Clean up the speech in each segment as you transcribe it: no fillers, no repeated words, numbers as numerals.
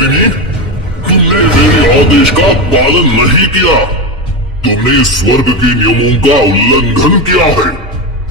मालिनी, तुमने मेरे आदेश का पालन नहीं किया। तुमने स्वर्ग के नियमों का उल्लंघन किया है।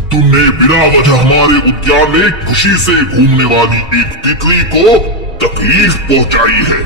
तुमने बिना वजह हमारे उद्यान में खुशी से घूमने वाली एक तितली को तकलीफ पहुंचाई है।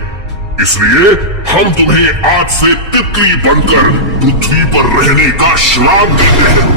इसलिए हम तुम्हें आज से तितली बनकर पृथ्वी पर रहने का श्राप देते हैं।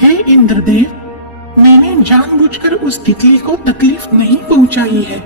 हे इंद्रदेव, मैंने जानबूझकर उस तितली को तकलीफ नहीं पहुंचाई है।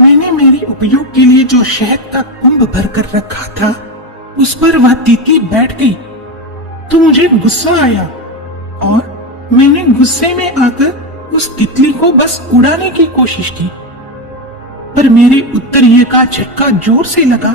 मैंने मेरे उपयोग के लिए जो शहद का कुंभ भरकर रखा था, उस पर वह तितली बैठ गई तो मुझे गुस्सा आया और मैंने गुस्से में आकर उस तितली को बस उड़ाने की कोशिश की, पर मेरे उत्तरीय का झटका जोर से लगा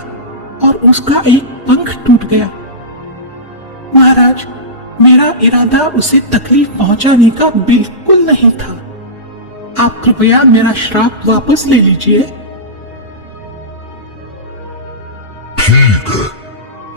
और उसका एक पंख टूट गया। महाराज, मेरा इरादा उसे तकलीफ पहुंचाने का बिल्कुल नहीं था। आप कृपया मेरा श्राप वापस ले लीजिए।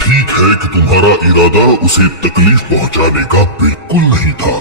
ठीक है कि तुम्हारा इरादा उसे तकलीफ पहुंचाने का बिल्कुल नहीं था,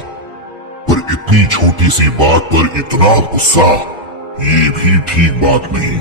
पर इतनी छोटी सी बात पर इतना गुस्सा, ये भी ठीक बात नहीं।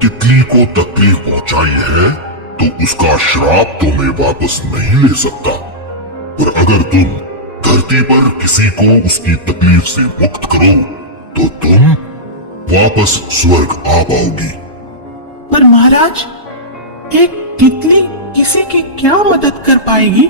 तितली को तकलीफ पहुंचाई है तो उसका श्राप तो मैं वापस नहीं ले सकता, पर अगर तुम धरती पर किसी को उसकी तकलीफ से मुक्त करो तो तुम वापस स्वर्ग आ पाओगी। पर महाराज, एक तितली किसी की क्या मदद कर पाएगी?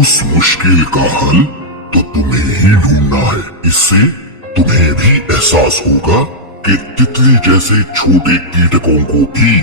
उस मुश्किल का हल तो तुम्हें ही ढूंढना है। इससे तुम्हें भी एहसास होगा कि तितली जैसे छोटे कीटकों को भी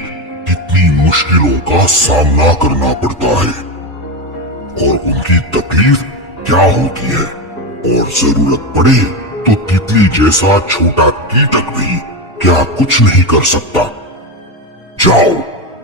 कितनी मुश्किलों का सामना करना पड़ता है और उनकी तकलीफ क्या होती है, और जरूरत पड़े तो तितली जैसा छोटा कीटक भी क्या कुछ नहीं कर सकता। जाओ,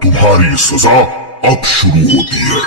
तुम्हारी सजा अब शुरू होती है।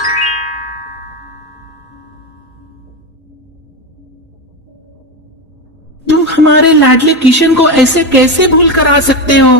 तुम हमारे लाडले किशन को ऐसे कैसे भूल कर आ सकते हो?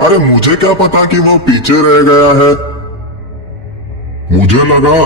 अरे मुझे क्या पता कि वो पीछे रह गया है। मुझे लगा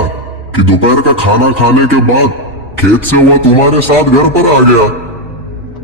कि दोपहर का खाना खाने के बाद खेत से वो तुम्हारे साथ घर पर आ गया,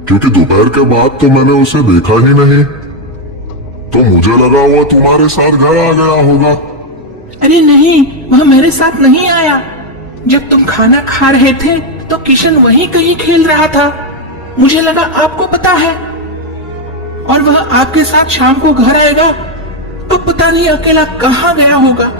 क्योंकि दोपहर के बाद तो मैंने उसे देखा ही नहीं, तो मुझे लगा वो तुम्हारे साथ घर आ गया होगा। अरे नहीं, वह मेरे साथ नहीं आया। जब तुम खाना खा रहे थे तो किशन वहीं कहीं खेल रहा था। मुझे लगा आपको पता है और वह आपके साथ शाम को घर आएगा, तो पता नहीं अकेला कहाँ गया होगा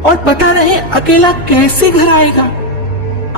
और पता नहीं अकेला कैसे घर आएगा।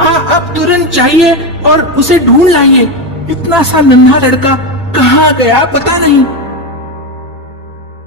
आप तुरंत जाइए और उसे ढूंढ लाइए। इतना सा नन्हा लड़का कहाँ गया पता नहीं।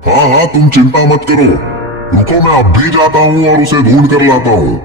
हाँ, तुम चिंता मत करो, रुको, मैं अब भी जाता हूँ और उसे ढूंढ कर लाता हूँ।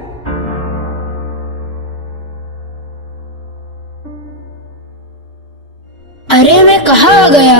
अरे मैं कहाँ आ गया?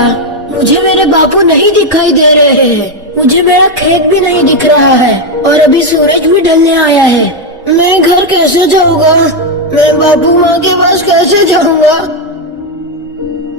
मुझे मेरे बापू नहीं दिखाई दे रहे हैं। मुझे मेरा खेत भी नहीं दिख रहा है और अभी सूरज भी ढलने आया है। मैं घर कैसे जाऊंगा? मैं बापू माँ के पास कैसे जाऊंगा?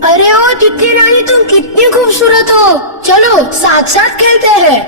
अरे ओ तितली रानी, तुम कितनी खूबसूरत हो, चलो साथ साथ खेलते हैं।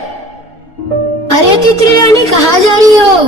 अरे तितली रानी, कहाँ जा रही हो?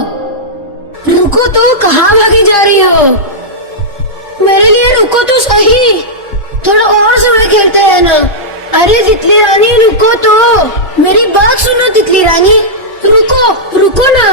रुको तो, कहाँ भागी जा रही हो? मेरे लिए रुको तो सही, थोड़ा और समय खेलते हैं ना। अरे तितली रानी रुको तो, मेरी बात सुनो तितली रानी, रुको रुको ना।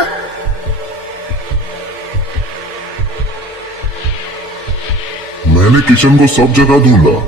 मैंने किशन को सब जगह ढूंढा,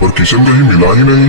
पर किशन कहीं मिला ही नहीं।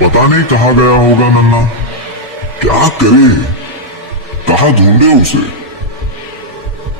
पता नहीं कहाँ गया होगा नन्ना। क्या करे, कहाँ ढूंढे उसे?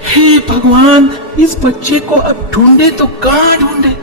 हे भगवान, इस बच्चे को अब ढूंढे तो कहाँ ढूंढे?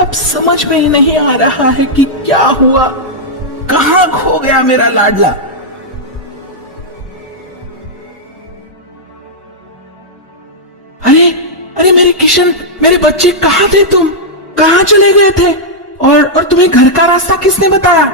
अब समझ में ही नहीं आ रहा है कि क्या हुआ, कहाँ खो गया मेरा लाडला। अरे अरे मेरे किशन, मेरे बच्चे कहाँ थे? तुम कहाँ चले गए थे? और तुम्हें घर का रास्ता किसने बताया?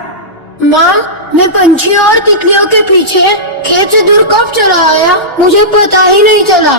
माँ, मैं पंछियों और तितलियों के पीछे खेत से दूर कब चला आया, मुझे पता ही नहीं चला।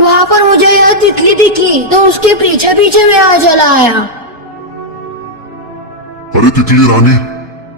वहाँ पर मुझे यह तितली दिखी तो उसके पीछे पीछे मैं आ चला आया। अरे तितली रानी,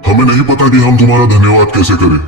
हमें नहीं पता कि हम तुम्हारा धन्यवाद कैसे करें।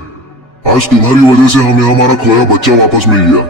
आज तुम्हारी वजह से हमें हमारा खोया बच्चा वापस मिल गया।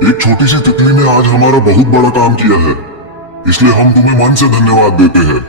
एक छोटी सी तितली ने आज हमारा बहुत बड़ा काम किया है, इसलिए हम तुम्हें मन से धन्यवाद देते हैं।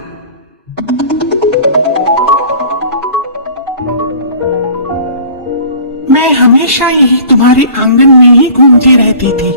मैं हमेशा यही तुम्हारे आंगन में ही घूमती रहती थी।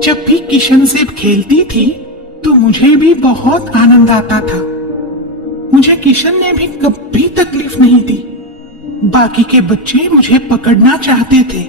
जब भी किशन से खेलती थी तो मुझे भी बहुत आनंद आता था। मुझे किशन ने भी कभी तकलीफ नहीं दी। बाकी के बच्चे मुझे पकड़ना चाहते थे,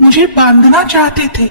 मुझे बांधना चाहते थे,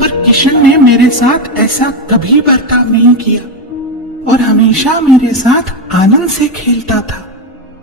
पर किशन ने मेरे साथ ऐसा कभी बर्ताव नहीं किया और हमेशा मेरे साथ आनंद से खेलता था।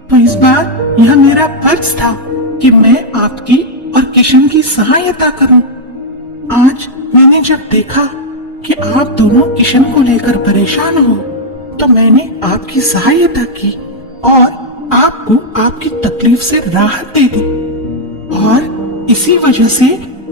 तो इस बार यह मेरा फर्ज था कि मैं आपकी और किशन की सहायता करूं। आज मैंने जब देखा कि आप दोनों किशन को लेकर परेशान हो तो मैंने आपकी सहायता की और आपको आपकी तकलीफ से राहत दे दी। और इसी वजह से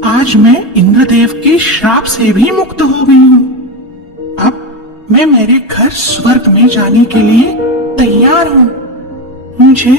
आज मैं इंद्रदेव के श्राप से भी मुक्त हो गई हूँ। अब मैं मेरे घर स्वर्ग में जाने के लिए तैयार हूँ। मुझे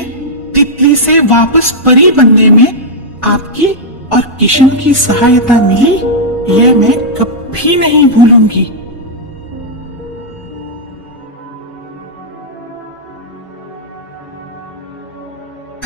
तितली से वापस परी बनने में आपकी और किशन की सहायता मिली, यह मैं कभी नहीं भूलूंगी।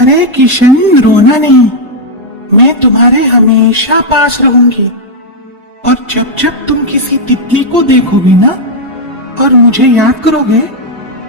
अरे किशन, रोना नहीं, मैं तुम्हारे हमेशा पास रहूंगी। और जब जब तुम किसी तितली को देखोगे ना और मुझे याद करोगे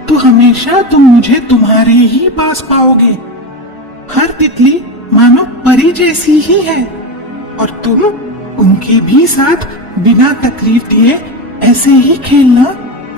तो हमेशा तुम मुझे तुम्हारे ही पास पाओगे। हर तितली मानो परी जैसी ही है और तुम उनके भी साथ बिना तकलीफ दिए ऐसे ही खेलना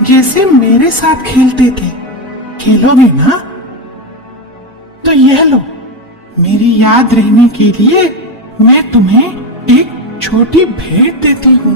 जैसे मेरे साथ खेलते थे। खेलोगे ना? तो यह लो, मेरी याद रहने के लिए मैं तुम्हें एक छोटी भेंट देती हूँ।